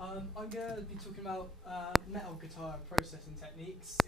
I'm going to be talking about metal guitar processing techniques.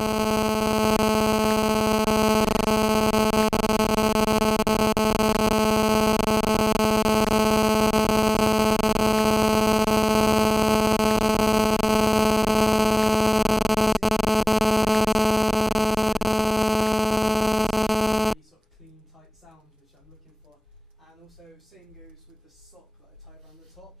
Sounds which I'm looking for, and also same goes with the sock that I tie around the top.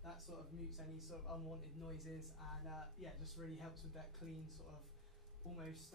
That sort of mutes any sort of unwanted noises, and yeah, just really helps with that clean sort of almost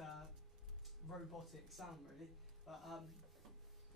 robotic sound really. But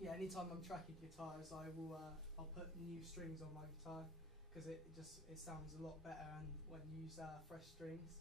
yeah, anytime I'm tracking guitars, I'll put new strings on my guitar because it sounds a lot better, and when you use fresh strings.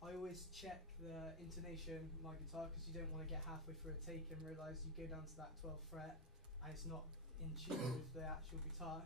I always check the intonation of my guitar because you don't want to get halfway through a take and realise you go down to that 12th fret and it's not in tune with the actual guitar.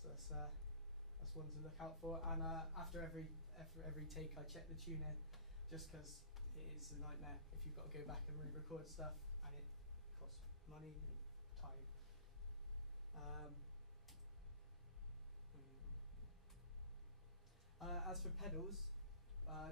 So that's one to look out for. And after every take, I check the tuning just because it is a nightmare if you've got to go back and re-record stuff, and it costs money and time. As for pedals,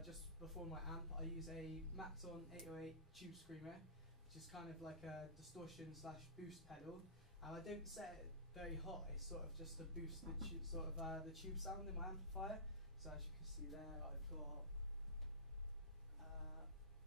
just before my amp, I use a Maxon 808 Tube Screamer, which is kind of like a distortion / boost pedal, and I don't set it very hot. It's sort of just to boost the the tube sound in my amplifier. So as you can see there, I've got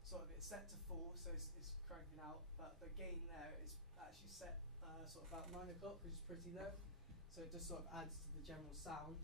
sort of it's set to 4, so it's cranking out, but the gain there is actually set sort of about 9 o'clock, which is pretty low. So it just sort of adds to the general sound.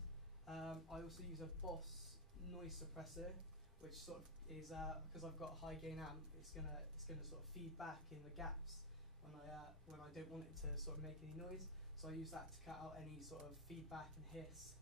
I also use a Boss noise suppressor, which sort of is because I've got a high gain amp, it's gonna sort of feed back in the gaps when I don't want it to sort of make any noise. So I use that to cut out any sort of feedback and hiss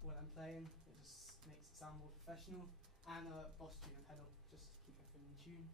when I'm playing. It just makes it sound more professional. And a Boss tuner pedal just to keep everything in tune.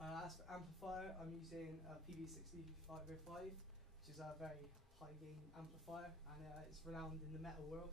As for amplifier, I'm using a PV6505, which is a very high gain amplifier, and it's renowned in the metal world.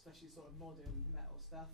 Especially sort of modern metal stuff.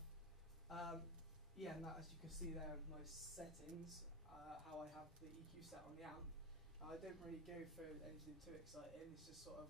Yeah, and that, as you can see there, my settings, how I have the EQ set on the amp. I don't really go for anything too exciting. It's just sort of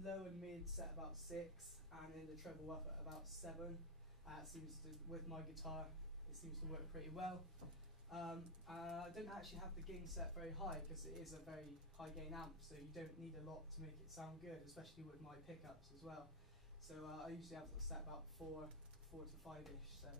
low and mid set about 6, and then the treble up at about 7. It seems to, with my guitar, it seems to work pretty well. I don't actually have the gain set very high because it is a very high gain amp, so you don't need a lot to make it sound good, especially with my pickups as well. So I usually have it set about 4 to 5-ish. So,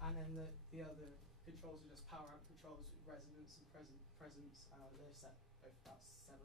and then the other controls are just power amp controls with resonance and presence. They're set both about 7.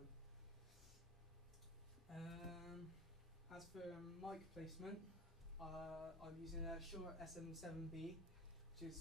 As for mic placement, I'm using a Shure SM7B, which is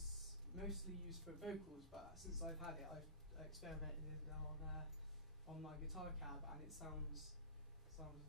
mostly used for vocals, but since I've had it, I've experimented on my guitar cab, and it sounds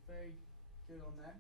very good on there.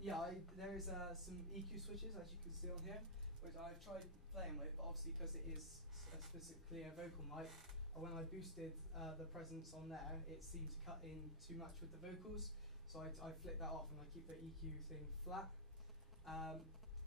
Yeah, there is some EQ switches, as you can see on here, which I've tried playing with, but obviously because it is specifically a vocal mic, when I boosted the presence on there, it seemed to cut in too much with the vocals. So I flip that off and I keep the EQ thing flat.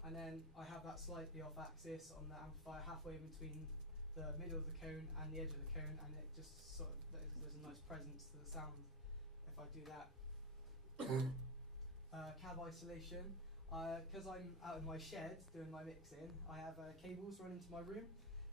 And then I have that slightly off axis on the amplifier, halfway in between the middle of the cone and the edge of the cone, and it just sort of, there's a nice presence to the sound if I do that. Cab isolation, because I'm out in my shed doing my mixing, I have cables running to my room.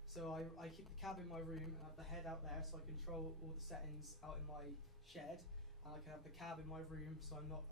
So I keep the cab in my room and have the head out there, so I control all the settings out in my shed. And I can have the cab in my room, so I'm not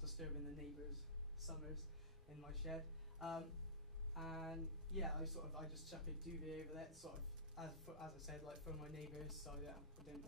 disturbing the neighbours' summers in my shed. And yeah, I just chuck a duvet over there, sort of as I said, like for my neighbours, so I don't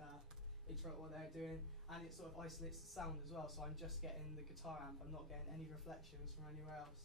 interrupt what they're doing. And it sort of isolates the sound as well, so I'm just getting the guitar amp. I'm not getting any reflections from anywhere else.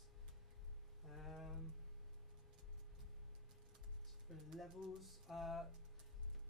For levels.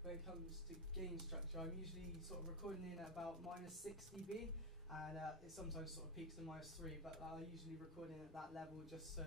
When it comes to gain structure, I'm usually sort of recording in at about -6 dB, and it sometimes sort of peaks to -3, but I usually record in at that level just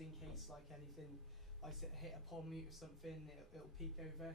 in case like anything, I hit a palm mute or something, it'll peak over.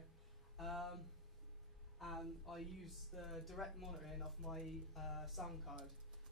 and I use the direct monitoring off my sound card,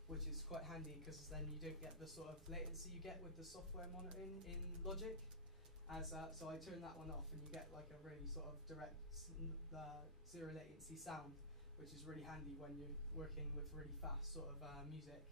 which is quite handy because then you don't get the sort of latency you get with the software monitoring in Logic. So I turn that one off, and you get like a really sort of direct zero latency sound, which is really handy when you're working with really fast sort of music.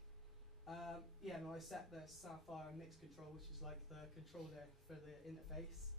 Yeah, and I set the Sapphire mix control, which is like the controller for the interface.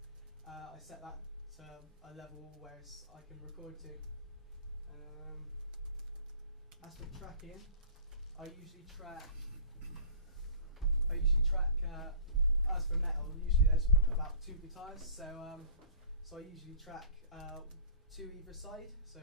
I set that to a level where I can record to. As for tracking, I usually track. As for metal, usually there's about 2 guitars, so I usually track 2 either side. So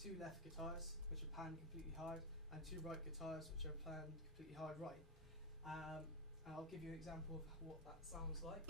2 left guitars, which are panned completely hard, and 2 right guitars, which are panned completely hard right. And I'll give you an example of what that sounds like.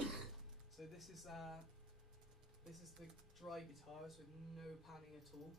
So this is the dry guitars with no panning at all.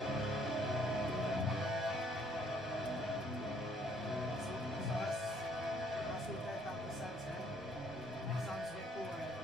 So that's all dead down the centre. It sounds a bit boring.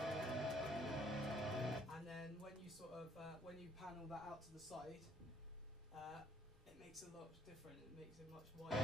And then when you pan all that out to the side, it makes a lot different. It makes it much wider.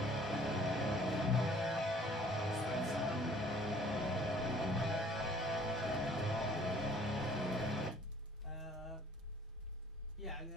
Yeah, and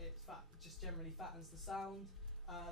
it's just generally fattens the sound.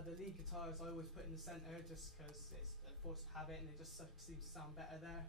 The lead guitars I always put in the centre just because it's a forced habit and it just seems to sound better there.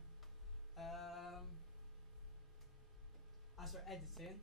As for editing,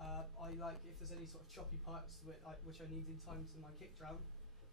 I like if there's any sort of choppy parts which I need in time to my kick drum,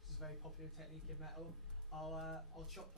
which is a very popular technique in metal. I'll chop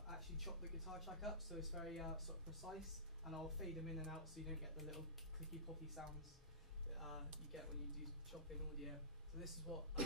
the guitar track up so it's very sort of precise, and I'll fade them in and out so you don't get the little clicky poppy sounds you get when you do chopping audio. So this is what a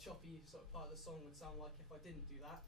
choppy sort of part of the song would sound like if I didn't do that.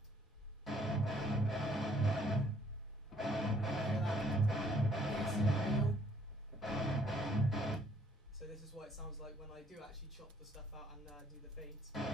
So this is what it sounds like when I do actually chop the stuff out and do the fades. So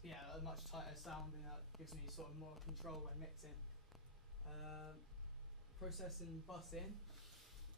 yeah, a much tighter sound, and that gives me sort of more control when mixing. Processing bussing.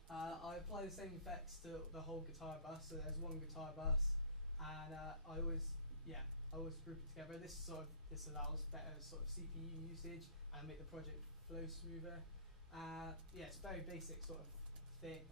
I apply the same effects to the whole guitar bus. So there's one guitar bus, and I always group it together. This allows better sort of CPU usage and make the project flow smoother. Yeah, it's very basic sort of thing,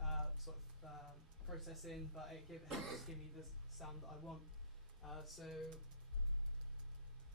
processing, but it helps give me the sound that I want. So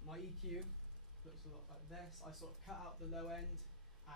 my EQ looks a lot like this. I sort of cut out the low end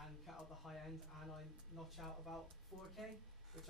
and cut out the high end, and I notch out about 4K, which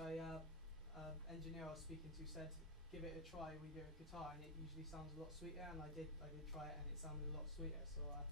engineer I was speaking to said give it a try with your guitar and it usually sounds a lot sweeter, and I did try it and it sounded a lot sweeter. So I'll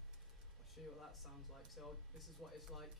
show you what that sounds like. So this is what it's like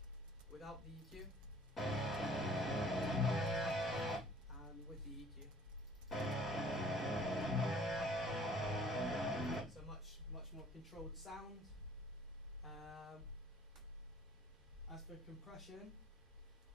without the EQ and with the EQ. So much more controlled sound. As for compression,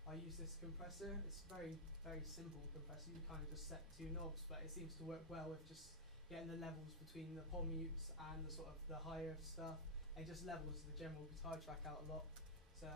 I use this compressor. It's very simple compressor. You kind of just set 2 knobs, but it seems to work well with just getting the levels between the pom mutes and the sort of the higher stuff. It just levels the general guitar track out a lot. So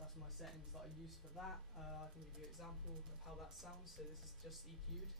that's my settings that I use for that. I can give you an example of how that sounds. So this is just EQ'd.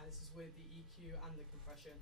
And this is with the EQ and the compression.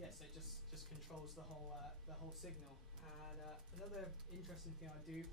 Yeah, so it just controls the whole signal. And another interesting thing I do,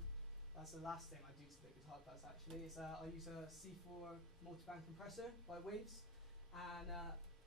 that's the last thing I do to the guitar bus actually, is I use a C4 multiband compressor by Waves, and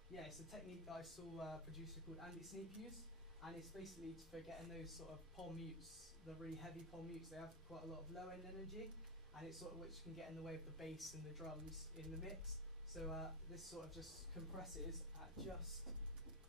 yeah, it's a technique that I saw a producer called Andy Sneap use, and it's basically for getting those sort of pom mutes, the really heavy pom mutes. They have quite a lot of low end energy, and it's sort of which can get in the way of the bass and the drums in the mix. So this sort of just compresses at just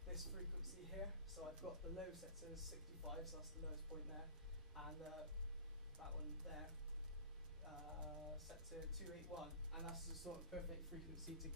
this frequency here. So I've got the low set to 65, so that's the lowest point there, and that one there set to 281, and that's the sort of perfect frequency to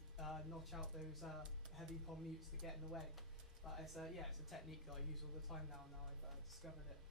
notch out those heavy pom mutes that get in the way. But it's a technique that I use all the time now I've discovered it.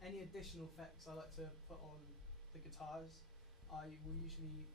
Any additional effects I like to put on the guitars, I will usually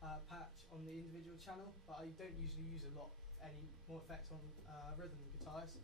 patch on the individual channel, but I don't usually use a lot any more effects on rhythm guitars.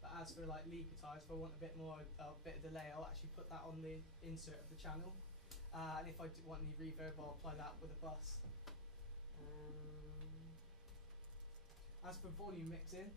But as for like lead guitars, if I want a bit more, a bit of delay, I'll actually put that on the insert of the channel. And if I want any reverb, I'll apply that with a bus. As for volume mixing,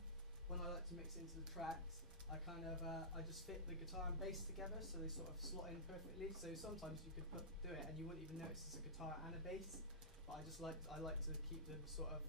when I like to mix it into the tracks, I kind of I just fit the guitar and bass together so they sort of slot in perfectly. So sometimes you could do it and you wouldn't even notice it's a guitar and a bass. But I like to keep them sort of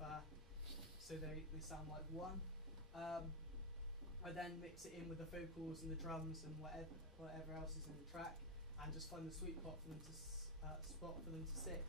so they sound like one. I then mix it in with the vocals and the drums and whatever else is in the track, and just find the sweet spot for them to sit.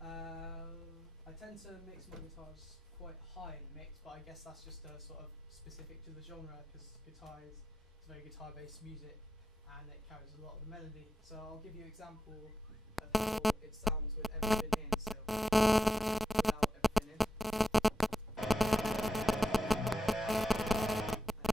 I tend to mix my guitars quite high in the mix, but I guess that's just sort of specific to the genre, because guitar is very guitar-based music, and it carries a lot of the melody. So I'll give you an example of how it sounds with everything in. So without everything in, and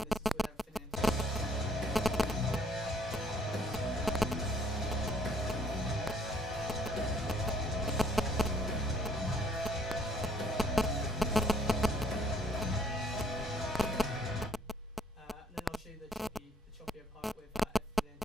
this is with everything in. And then I'll show you the choppier part with everything in.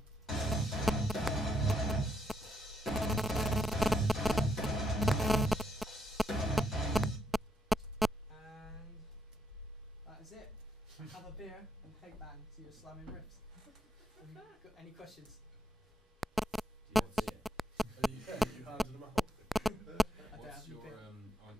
And that is it. Have a beer and headbang to your slamming riffs. Have you got any questions? Do you see it? You handed them out. What's your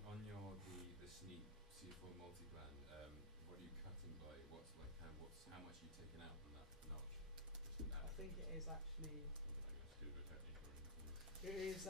on your the Sneak C4 multiplan? What are you cutting by? What's like how much are you taking out from that notch? Just I think it is actually. I guess do the technical reasons. It is.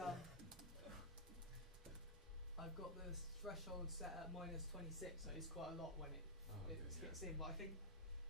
I've got the threshold set at -26, so it's quite a lot when it hits in. But I think,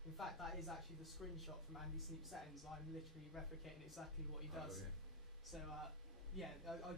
in fact, that is actually the screenshot from Andy Sneap settings. I'm literally replicating exactly what he does. Okay. So yeah, I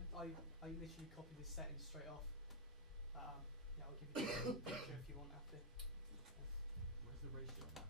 literally copied his settings straight off. Yeah, I'll give you a picture if you want after. What is the ratio on that?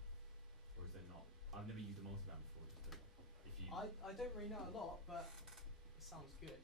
Or is there not? I've never used a multiband before, just to, if you... I don't really know a lot, but it sounds good.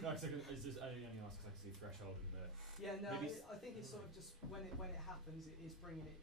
No, cause it's just, I only ask because I can see threshold and the... Yeah, no, Maybe I think it's sort of just when it happens, it is bringing it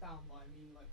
down by, I mean, like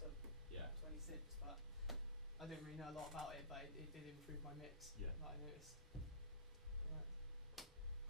to Yeah. 26, but I don't really know a lot about it, but it did improve my mix. Yeah. That I noticed. Right.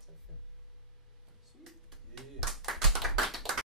So, Yeah.